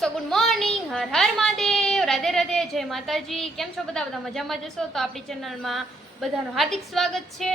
દોસ્તો good morning, Har Har Mahadev, Radhe Radhe, જય માતાજી। કેમ છો બધા મજામાં જશો તો આપણી ચેનલમાં બધાનું હાર્દિક સ્વાગત છે।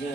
જય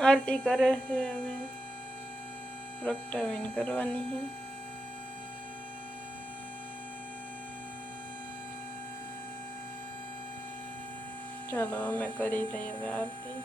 આરતી કરે છે, હવે પ્રગટાવીને કરવાની છે। ચાલો અમે કરી લઈએ હવે આરતી।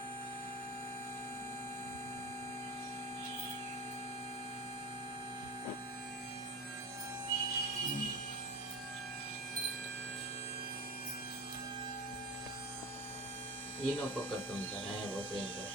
ઈનો પકડતો તારે આ બપે અંદર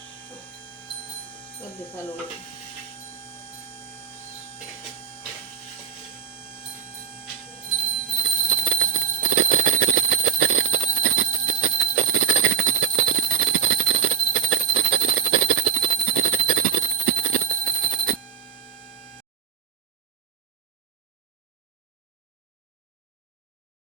કર દે ચાલુ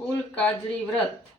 ફૂલ કાજળી વ્રત।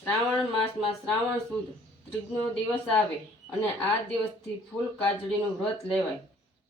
શ્રાવણ માસમાં શ્રાવણ સુદ ત્રીજનો દિવસ આવે અને આ દિવસથી ફૂલ કાજળીનું વ્રત લેવાય।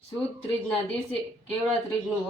સુદ ત્રીજના દિવસે કેવડા ત્રીજનું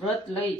વ્રત લઈ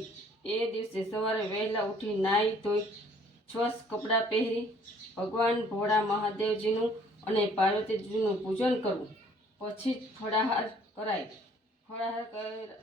એ દિવસે સવારે વહેલા ઉઠી નાહી ધોઈ સ્વચ્છ કપડાં પહેરી ભગવાન ભોળા મહાદેવજીનું અને પાર્વતીજીનું પૂજન કરવું, પછી જ ફળાહાર કરાય। ફળાહાર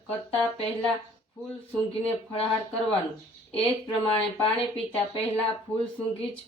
કરતા પહેલા ફૂલ સૂંઘીને ફળાહાર કરવાનું। એ જ પ્રમાણે પાણી પીતા પહેલા ફૂલ સૂંઘી જ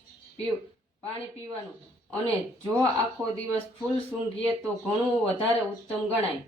પાણી પીવાનું અને જો આખો દિવસ ફૂલ સૂંઘીએ તો ઘણું વધારે ઉત્તમ ગણાય।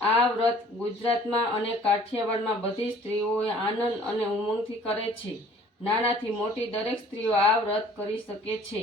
આ વ્રત ગુજરાતમાં અને કાઠિયાવાડમાં બધી સ્ત્રીઓ આનંદ અને ઉમંગથી કરે છે। નાનાથી મોટી દરેક સ્ત્રીઓ આ વ્રત કરી શકે છે।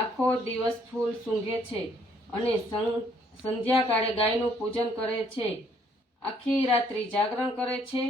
આખો દિવસ ફૂલ સૂંઘે છે અને સંધ્યાકાળે ગાયનું પૂજન કરે છે। આખી રાત્રિ જાગરણ કરે છે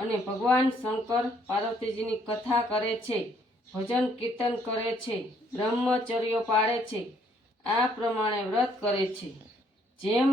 અને ભગવાન શંકર પાર્વતીજીની કથા કરે છે, ભજન કીર્તન કરે છે, બ્રહ્મચર્યો પાળે છે। આ પ્રમાણે વ્રત કરે છે। જેમ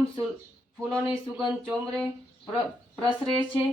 ફૂલોની સુગંધ ચોમરે પ્રસરે છે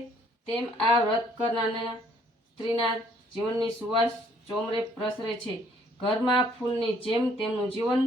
તેમ આ વ્રત કરનાર સ્ત્રીના જીવનની સુવાસ ચોમરે પ્રસરે છે। ઘરમાં ફૂલની જેમ તેમનું જીવન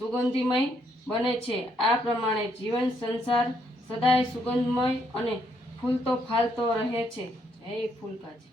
સુગંધીમય બને છે। આ પ્રમાણે જીવન સંસાર સદાય સુગંધમય અને ફૂલતો ફાલતો રહે છે। જય ફૂલકાજી।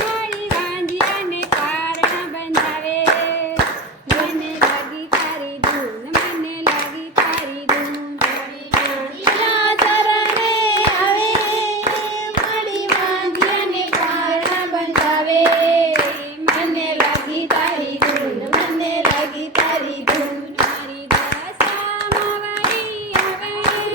મારી વાંજિયાને કારણ બંધાવે।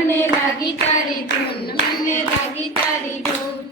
મને લાગી તારી ધૂન, મને લાગી તારી ધૂન.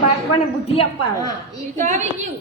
બાળકોને બુદ્ધિ આપવા ઈ તો આવી ગયું.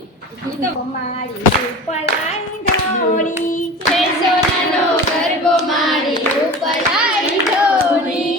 ઈ તો મારી પલાઈ ધોણી છે સોનાનો ગરબો મારી ઉપલાઈ ઢોળી.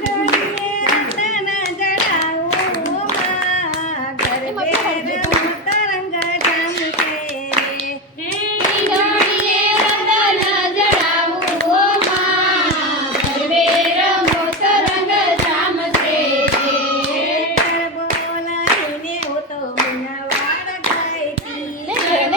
ઢોળીએ રતન જડાવું ઓ માં, ગરબે રમો તરંગ જામશે.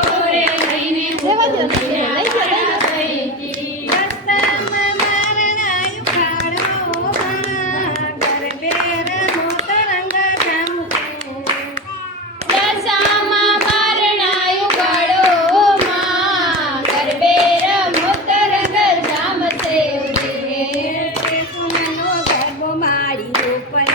ગરબોરે લઈને દશામાં બારણાયું ગાળો માં, ગરબે રમો તરંગ જામશે.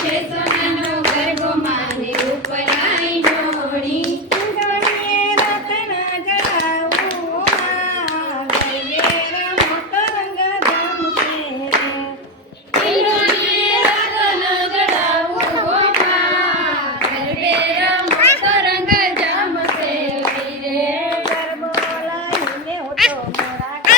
છે સોનાનો ગરબો મારી ઉપલાઈ ઢોળી. ઢોળીએ રતન જડાવું ઓ માં, ગરબે રમો તરંગ જામશે.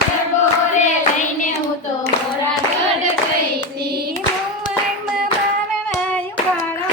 ગરબોરે લઈને હું તો મોરા ગઢ ગઈ તી. મોમાઈમાં બારણાયું ગાળો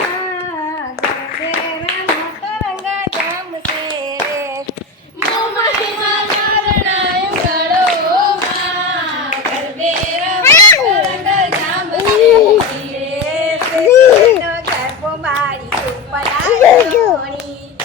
માં, ગરબે રમો તરંગ જામશે.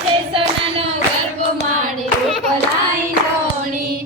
છે સોનાનો ગરબો મારી ઉપલાઈ ઢોળી.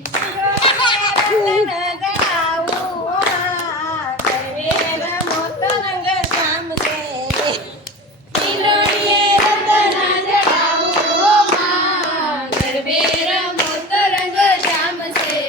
ઢોળીએ રતન જડાવું ઓ માં, ગરબે રમો તરંગ જામશે.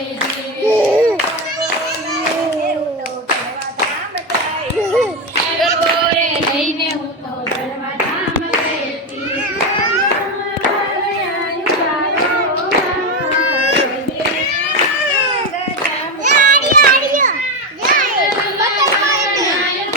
ગરબોરે લઈને હું તો ગરબા ધામ ગઈ તી. બારણાયું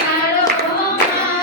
ગાળો માં,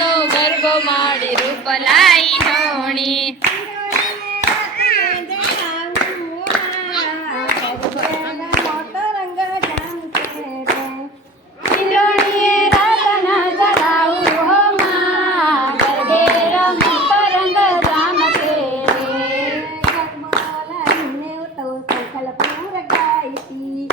નાનો ગરબો માડી રૂપ લાઈ ઢોણી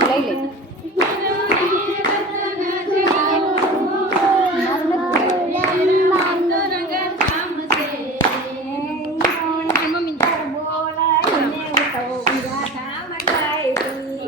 લઈ લે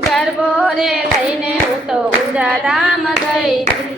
ગરબો રે લઈને હું તો ઉજાધામ ગઈ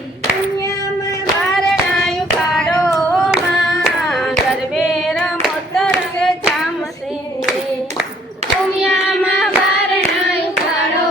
બારણાયું કાઢો માં ગરબે રમો તરંગ જામશે ઉમિયામાં બારણાયું કાઢો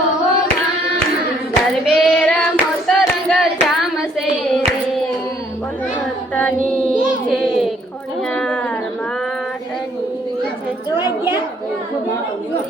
માં ગરબે રમો તરંગ જામશે રે બોલતની છે ખોડિયાર માટની છે જોઈ ગયા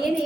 એને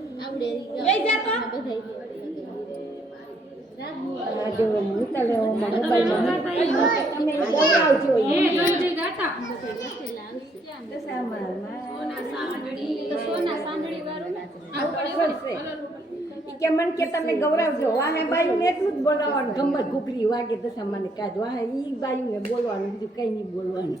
કે મને કે તમે ગૌરવજો વાહે બાયું ને એટલું જ બોલાવવાનું ગમત ઘૂઘરી વાગે તો મને કાઢ વાહે ઈ બાયું ને બોલવાનું બીજું કઈ નહીં બોલવાનું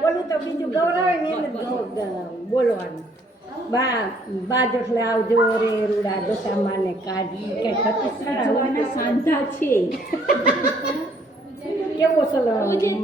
બોલું તો બીજું ગૌરવે ને એને બોલવાનું બા એટલે આવજો રે રૂડા દશામાં ને કાઢી કઈ ખતી સાંધા છે કેવો સલો આવડી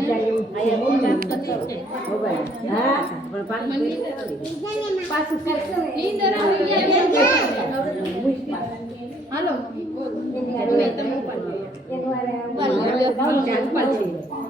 જાય એવું હા પાછું હાલો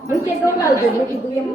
નીચે ડોલાવજો મેં કીધું એમ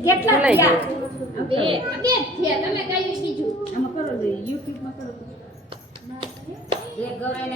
કેટલા લઈ તમે કઈ સીજું આમાં કરો યુટ્યુબમાં કરો એક ગૌરાઈ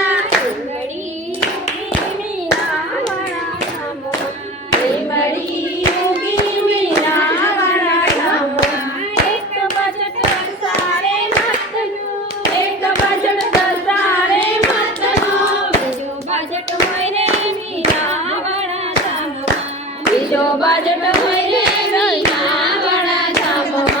બાજટ હોય રે મીના વાળા ધામમાં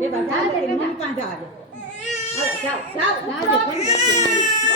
તે બધા મમ્મી કાં જા દે હાલો જાઓ જાઓ જા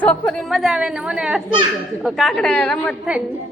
છોકરી મજા આવે ને મને કાકડા રમત થાય ને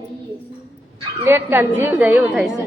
લેટકા જીવ જાય એવું થાય છે.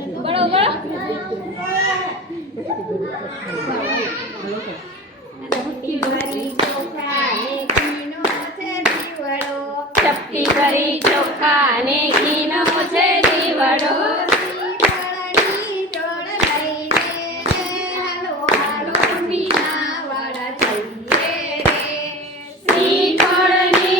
ચપટી ભરી ચોખા ને ઘીનો છે દીવડો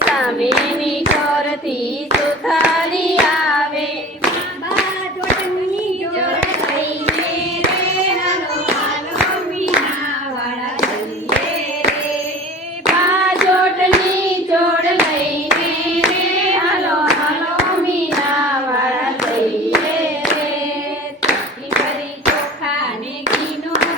સામેની કોરથી સુથારી આવે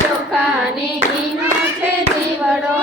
ચોખા ને ઘીનો છે દીવડો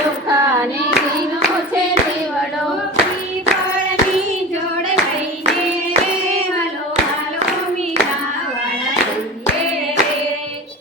ચોખા ને ઘીનો છે દીવડો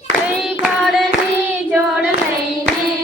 શ્રીફળની જોડ લઈને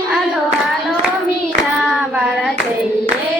હાલો હાલો મીરા વાળા જઈએ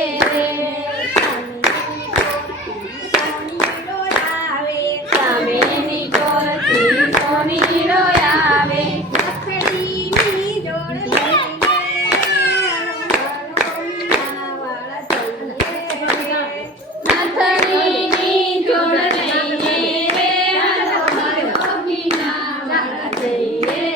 સામેની કોરથી સોનીરો આવે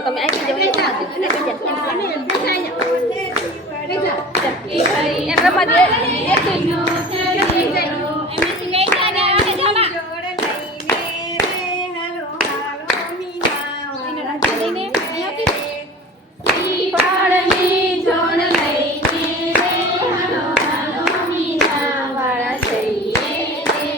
તમે આવી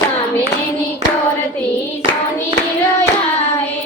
સામેની કોરથી સોનીરો આવે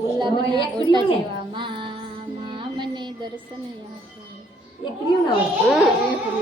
ગુલાબના એક ગોટા રહ્યું ને? જેવા માં મને દર્શન આપો. એક રહ્યું ને હવે.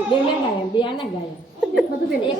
બે મેં ગાયા, બે આને ગાયા. એક બધું બેન, એક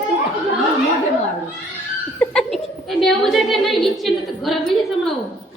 મોઢેમાં આવ્યું.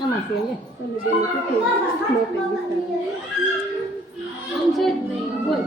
આમાં છે લે. તમે બેન કેટલી મોટી વિસ્તાર. બોલ.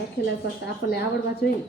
લખેલા પાસે આપણને આવડવા જોઈએ.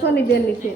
સોની બેન ની છે.